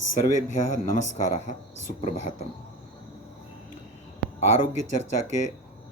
सर्वेभ्यः नमस्कारः, सुप्रभातम। आरोग्य चर्चा के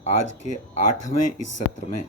आज के 8वें इस सत्र में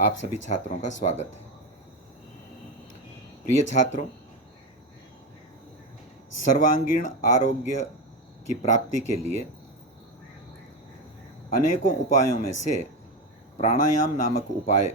आप सभी छात्रों का स्वागत है। प्रिय छात्रों, सर्वांगीण आरोग्य की प्राप्ति के लिए अनेकों उपायों में से प्राणायाम नामक उपाय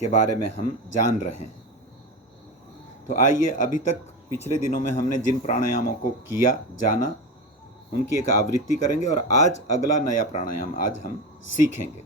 के बारे में हम जान रहे हैं। तो आइए, अभी तक पिछले दिनों में हमने जिन प्राणायामों को किया जाना, उनकी एक आवृत्ति करेंगे और आज अगला नया प्राणायाम आज हम सीखेंगे।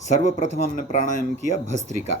सर्वप्रथम हमने प्राणायाम किया भस्त्रिका।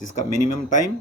जिसका मिनिमम टाइम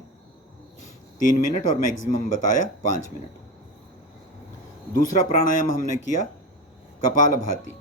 3 मिनट और मैक्सिमम बताया 5 मिनट। दूसरा प्राणायाम हमने किया कपालभाति।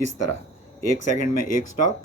इस तरह 1 सेकंड में 1 स्टॉक,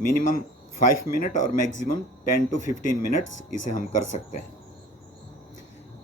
मिनिमम 5 मिनट और मैक्सिमम 10 to 15 मिनट्स इसे हम कर सकते हैं।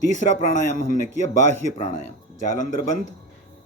तीसरा प्राणायाम हमने किया बाह्य प्राणायाम, जालंधर बंध,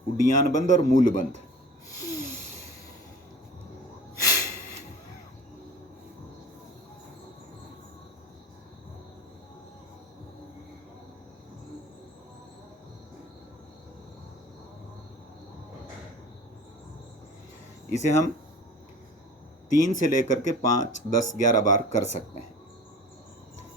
उड्डीयान बंध और मूल बंध। इसे हम 3 से लेकर के 5, 10, 11 बार कर सकते हैं।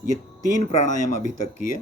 ये 3 प्राणायाम अभी तक किए।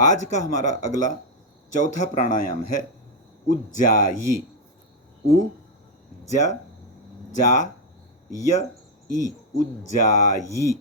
आज का हमारा अगला चौथा प्राणायाम है उज्जायी। उ ज जा य ई, उज्जायी।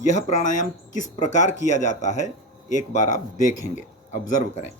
यह प्राणायाम किस प्रकार किया जाता है एक बार आप देखेंगे, ऑब्जर्व करें।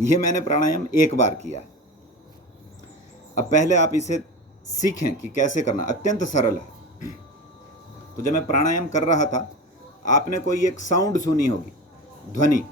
यह मैंने प्राणायाम 1 बार किया। अब पहले आप इसे सीखें कि कैसे करना। अत्यंत सरल है। तो जब मैं प्राणायाम कर रहा था, आपने कोई एक साउंड सुनी होगी, ध्वनि,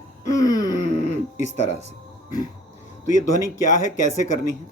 इस तरह से। तो ये ध्वनि क्या है, कैसे करनी है,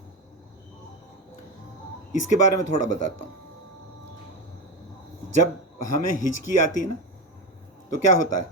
इसके बारे में थोड़ा बताता हूं। जब हमें हिचकी आती है ना, तो क्या होता है,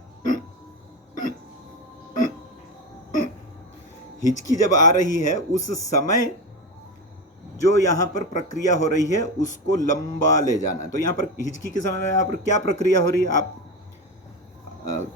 हिचकी जब आ रही है उस समय जो यहाँ पर प्रक्रिया हो रही है उसको लंबा ले जाना है। तो यहाँ पर हिचकी के समय में यहाँ पर क्या प्रक्रिया हो रही है, आप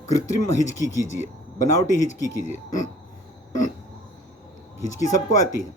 कृत्रिम हिचकी कीजिए, बनावटी हिचकी कीजिए। हिचकी सबको आती है।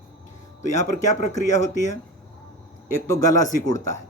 तो यहाँ पर क्या प्रक्रिया होती है, एक तो गला सिकुड़ता है,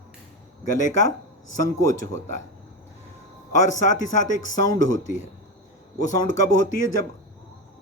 गले का संकोच होता है, और साथ ही साथ एक साउंड होती है। वो साउंड कब होती है, जब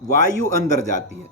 वायु अंदर जाती है,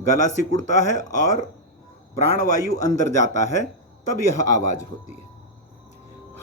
गला सिकुड़ता है और प्राणवायु अंदर जाता है, तब यह आवाज होती है।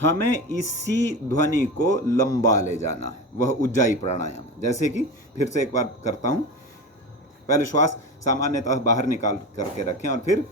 हमें इसी ध्वनि को लंबा ले जाना है, वह उज्जाई प्राणायाम है। जैसे कि फिर से एक बार करता हूं। पहले श्वास सामान्यतः बाहर निकाल करके रखें और फिर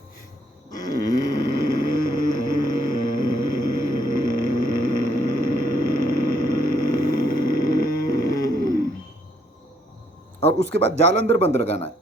और उसके बाद जालंधर बंद लगाना है।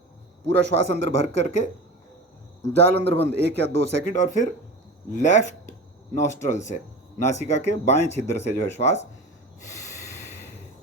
पूरा श्वास अंदर भर करके जालंधर बंद 1 या 2 सेकंड, और फिर लेफ्ट नॉस्ट्रल से, नासिका के बाएं छिद्र से जो है श्वास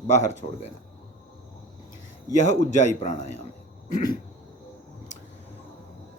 बाहर छोड़ देना। यह उज्जाई प्राणायाम है।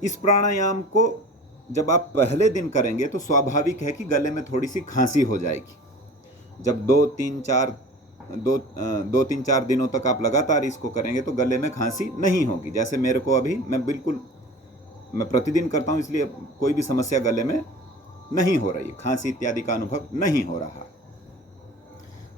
इस प्राणायाम को जब आप पहले दिन करेंगे तो स्वाभाविक है कि गले में थोड़ी सी खांसी हो जाएगी। जब 2-3-4 दिनों तक आप लगातार इसको करेंगे तो गले में खांसी नहीं होगी। जैसे मेरे को अभी, मैं प्रतिदिन करता हूं, इसलिए कोई भी समस्या गले में नहीं हो रही, खांसी इत्यादि का अनुभव नहीं हो रहा।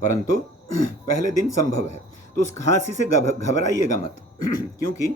परंतु पहले दिन संभव है, तो उस खांसी से घबराइएगा मत। क्योंकि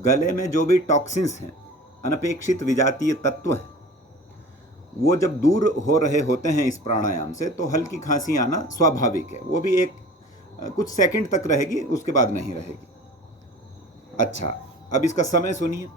गले में जो भी टॉक्सिन्स हैं, अनपेक्षित विजातीय तत्व हैं, वो जब दूर हो रहे होते हैं इस प्राणायाम से, तो हल्की खांसी आना स्वाभाविक है। वो भी एक कुछ सेकंड तक रहेगी, उसके बाद नहीं रहेगी। अच्छा, अब इसका समय सुनिए।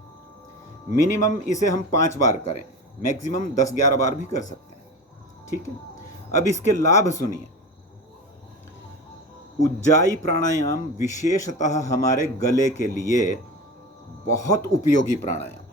मिनिमम इसे हम 5 बार करें, मैक्सिमम 10-11 बार भी कर सकते हैं, ठीक है। अब इसके लाभ सुनिए। उज्जाई प्राणायाम विशेषतः हमारे गले के लिए बहुत उपयोगी प्राणायाम।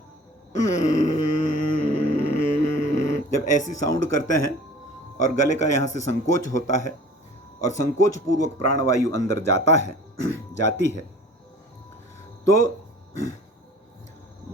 जब ऐसी साउंड करते हैं और गले का यहाँ से संकोच होता है और संकोच पूर्वक प्राणवायु अंदर जाता है जाती है, तो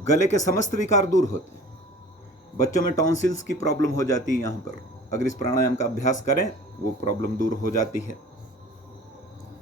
गले के समस्त विकार दूर होते हैं। बच्चों में टॉन्सिल्स की प्रॉब्लम हो जाती है, यहाँ पर अगर इस प्राणायाम का अभ्यास करें वो प्रॉब्लम दूर हो जाती है,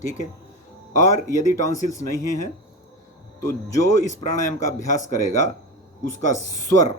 ठीक है। और यदि टॉन्सिल्स नहीं है तो जो इस प्राणायाम का अभ्यास करेगा उसका स्वर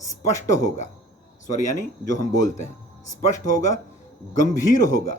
स्पष्ट होगा। स्वर यानी जो हम बोलते हैं स्पष्ट होगा, गंभीर होगा।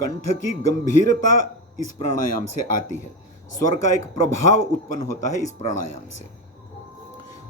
कंठ की गंभीरता इस प्राणायाम से आती है। स्वर का एक प्रभाव उत्पन्न होता है इस प्राणायाम से।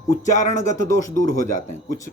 उच्चारणगत दोष दूर हो जाते हैं। कुछ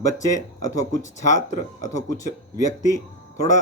बच्चे अथवा कुछ छात्र अथवा कुछ व्यक्ति थोड़ा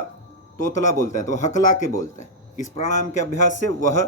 तोतला बोलते हैं, तो हकला के बोलते हैं। इस प्राणायाम के अभ्यास से वह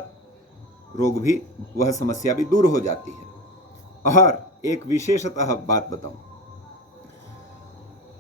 रोग भी, वह समस्या भी दूर हो जाती है। और एक विशेषतः बात बताऊं,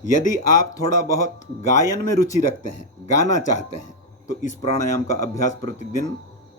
यदि आप थोड़ा बहुत गायन में रुचि रखते हैं, गाना चाहते हैं, तो इस प्राणायाम का अभ्यास प्रतिदिन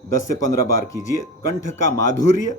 10 से 15 बार कीजिए। कंठ का माधुर्य,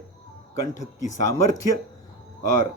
कंठ की सामर्थ्य और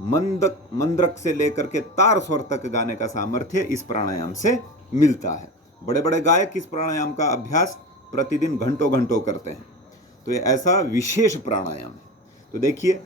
मंद्रक से लेकर के तार स्वर तक गाने का सामर्थ्य इस प्राणायाम से मिलता है। बड़े बड़े गायक इस प्राणायाम का अभ्यास प्रतिदिन घंटों घंटों करते हैं। तो ये ऐसा विशेष प्राणायाम है। तो देखिए,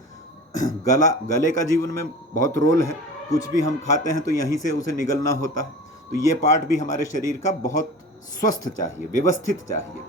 गले का जीवन में बहुत रोल है। कुछ भी हम खाते हैं तो यहीं से उसे निगलना होता है। तो ये पार्ट भी हमारे शरीर का बहुत स्वस्थ चाहिए, व्यवस्थित चाहिए।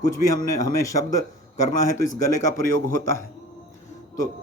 कुछ भी हमें शब्द करना है तो इस गले का प्रयोग होता है। तो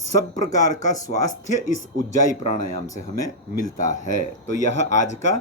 सब प्रकार का स्वास्थ्य इस उज्जाई प्राणायाम से हमें मिलता है। तो यह आज का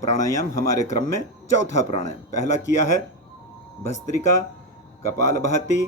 प्राणायाम हमारे क्रम में चौथा प्राणायाम। पहला किया है भस्त्रिका, कपालभाति,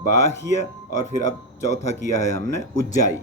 बाह्य, और फिर अब चौथा किया है हमने उज्जाई।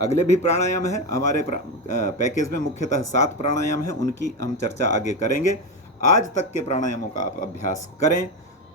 अगले भी प्राणायाम है हमारे पैकेज में। मुख्यतः 7 प्राणायाम है, उनकी हम चर्चा आगे करेंगे। आज तक के प्राणायामों का आप अभ्यास करें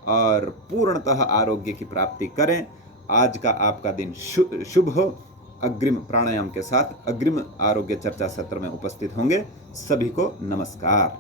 और पूर्णतः आरोग्य की प्राप्ति करें। आज का आपका दिन शुभ हो। अग्रिम प्राणायाम के साथ अग्रिम आरोग्य चर्चा सत्र में उपस्थित होंगे। सभी को नमस्कार।